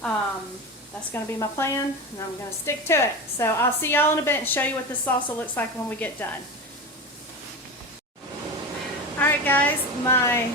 That's going to be my plan, and I'm going to stick to it. So I'll see y'all in a bit and show you what this salsa looks like when we get done. Alright guys, my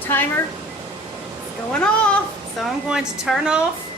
timer is going off, so I'm going to turn off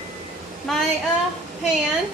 my pan.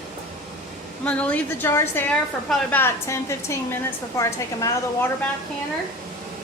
I'm going to leave the jars there for probably about 10-15 minutes before I take them out of the water bath canner.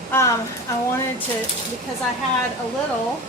I wanted to, because I had a little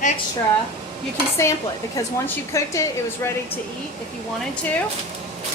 extra, you can sample it, because once you cooked it, it was ready to eat if you wanted to.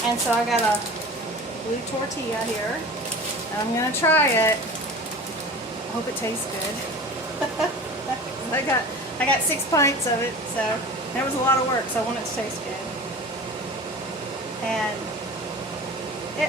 And so I got a blue tortilla here, and I'm going to try it. I hope it tastes good. I got 6 pints of it, so that was a lot of work, so I want it to taste good. And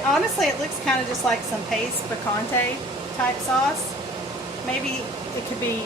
honestly, it looks kind of just like some paste picante type sauce. Maybe it could be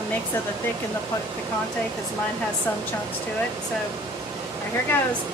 a mix of the thick and the picante, because mine has some chunks to it. So, right, here goes.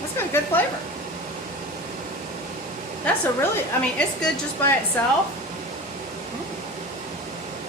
That's got a good flavor. That's a really, I mean, it's good just by itself.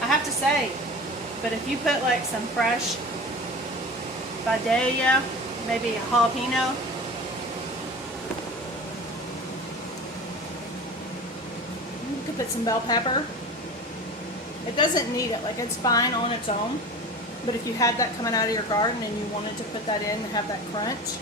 I have to say, but if you put like some fresh Vidalia, maybe a jalapeno, you could put some bell pepper. It doesn't need it, like it's fine on its own, but if you had that coming out of your garden and you wanted to put that in and have that crunch,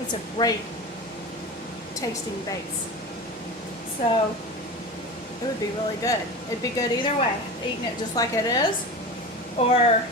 it's a great tasting base. So it would be really good. It'd be good either way, eating it just like it is, or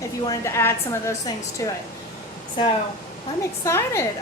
if you wanted to add some of those things to it. So I'm excited.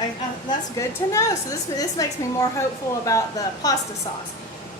That's good to know. So this makes me more hopeful about the pasta sauce.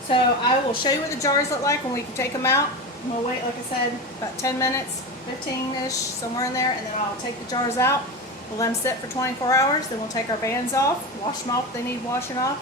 So I will show you what the jars look like when we can take them out. We'll wait, like I said, about 10 minutes, 15-ish, somewhere in there, and then I'll take the jars out. We'll let them sit for 24 hours. Then we'll take our bands off, wash them off if they need washing off.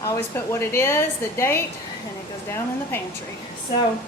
I always put what it is, the date, and it goes down in the pantry. So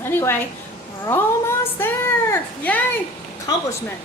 anyway, we're almost there. Yay! Accomplishment.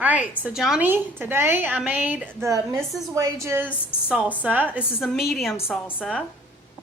Alright, so Johnny, today I made the Mrs.WagesSalsa. This is a medium salsa.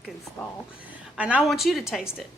Goofball. And I want you to taste it.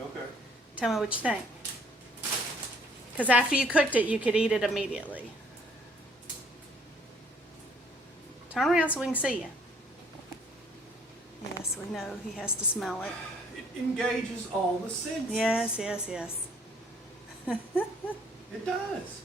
Okay. Tell me what you think. Because after you cooked it, you could eat it immediately. Turn around so we can see you. Yes, we know he has to smell it. It engages all the senses. Yes, yes, yes. It does.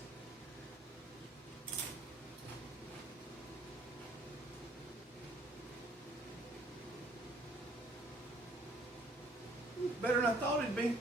Better than I thought it'd be.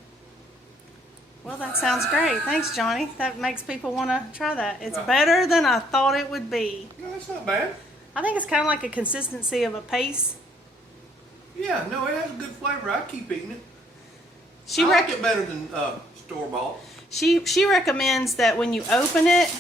Well, that sounds great. Thanks, Johnny. That makes people want to try that. It's better than I thought it would be. No, that's not bad. I think it's kind of like a consistency of a paste. Yeah, no, it has a good flavor. I keep eating it. She I like it better than store-bought. She recommends that when you open it.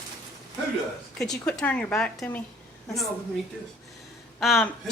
Who does? Could you quit turning your back to me? No, let me eat this.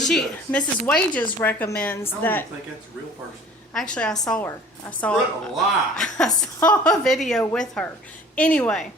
She does? Mrs. Wages recommends I don't that. even think that's a real person. Actually, I saw her. What a lie. I saw a video with her. Anyway,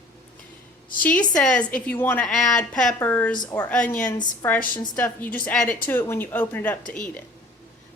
she says if you want to add peppers or onions, fresh and stuff, you just add it to it when you open it up to eat it.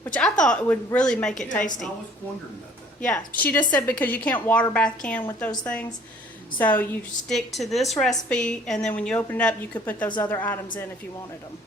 Which I thought would really make it tasty. I was wondering about that. Yeah, she just said because you can't water bath can with those things. So you stick to this recipe, and then when you open it up, you could put those other items in if you wanted them.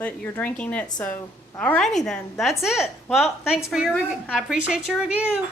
but you're drinking it, so alrighty then. That's it. Well, thanks for your review. I appreciate your review.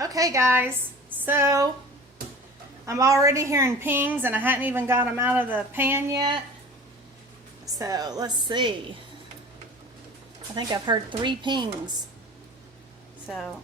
Okay, guys, so I'm already hearing pings, and I hadn't even got them out of the pan yet. So let's see. I think I've heard 3 pings. So,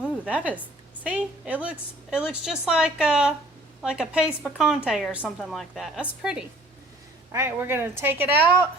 ooh, that is. See, it looks just like a paste picante or something like that. That's pretty. All right, we're gonna take it out.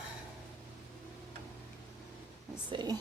Let's see.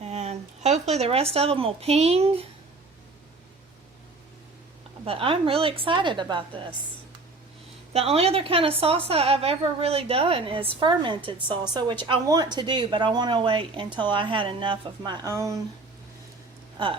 And hopefully the rest of them will ping. But I'm really excited about this. The only other kind of salsa I've ever really done is fermented salsa, which I want to do, but I want to wait until I had enough of my own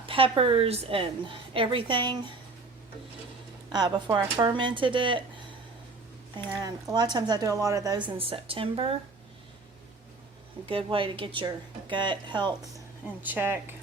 peppers and everything before I fermented it. And a lot of times I do a lot of those in September. A good way to get your gut health in check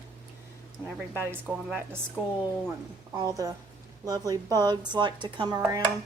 when everybody's going back to school and all the lovely bugs like to come around.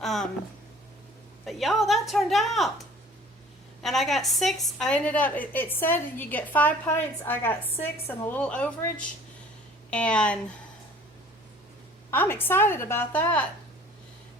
But y'all, that turned out. And I got 6. I ended up, it said you get 5 pints. I got 6 and a little overage. And I'm excited about that.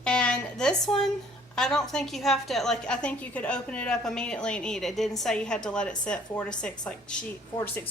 And this one, I don't think you have to, like, I think you could open it up immediately and eat it. It didn't say you had to let it sit 4 to 6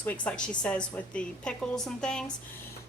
weeks like she says with the pickles and things.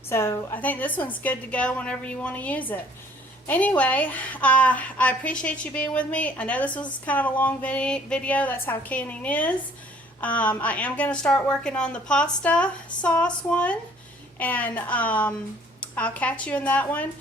So I think this one's good to go whenever you want to use it. Anyway, I appreciate you being with me. I know this was kind of a long video. That's how canning is. I am going to start working on the pasta sauce one, and I'll catch you in that one.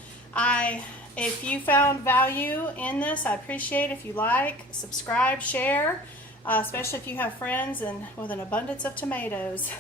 If you found value in this, I appreciate if you like, subscribe, share, especially if you have friends and with an abundance of tomatoes.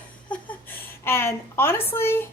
And honestly,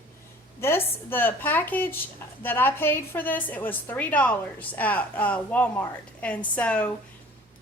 the package that I paid for this, it was $3 at Walmart, and so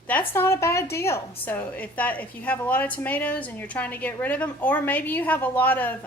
that's not a bad deal. So if you have a lot of tomatoes and you're trying to get rid of them, or maybe you have a lot of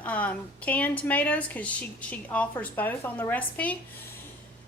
canned tomatoes, because she offers both on the recipe,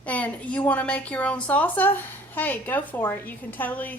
and you want to make your own salsa, hey, go for it. You can totally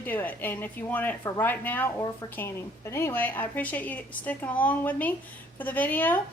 do it. And if you want it for right now or for canning. But anyway, I appreciate you sticking along with me for the video.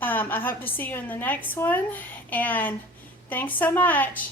I hope to see you in the next one, and thanks so much.